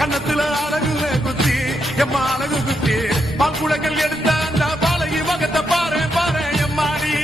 கண்ணத்துல அழகுல குத்தி எம்மா அழகு குத்தி பாக்குடங்கள் எடுத்த அந்த பாலகி மகத்தை பாரு பாரு எம்மாடி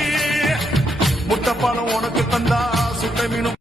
முட்டைப்பாலம் உனக்கு தந்தா சுட்ட மீனும்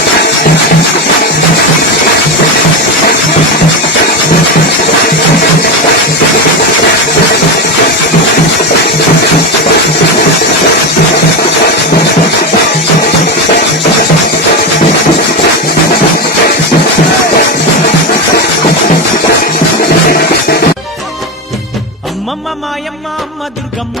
అమ్మమ్మ మాయమ్మ అమ్మ దుర్గమ్మ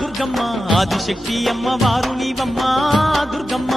దుర్గమ్మ ఆదిశక్తి అమ్మ వారుణివమ్మ దుర్గమ్మ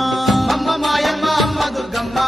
అమ్మ మాయమ్మ అమ్మ దుర్గమ్మ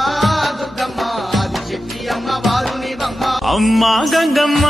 దుర్గమ్మ ఆదిశక్తి అమ్మ వారుణివమ్మ అమ్మ గంగమ్మ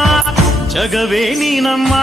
జగవే నీనమ్మ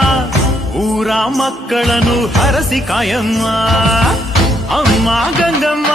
ఊరా మక్కలను హరసి కాయమ్మ అమ్మ గంగమ్మ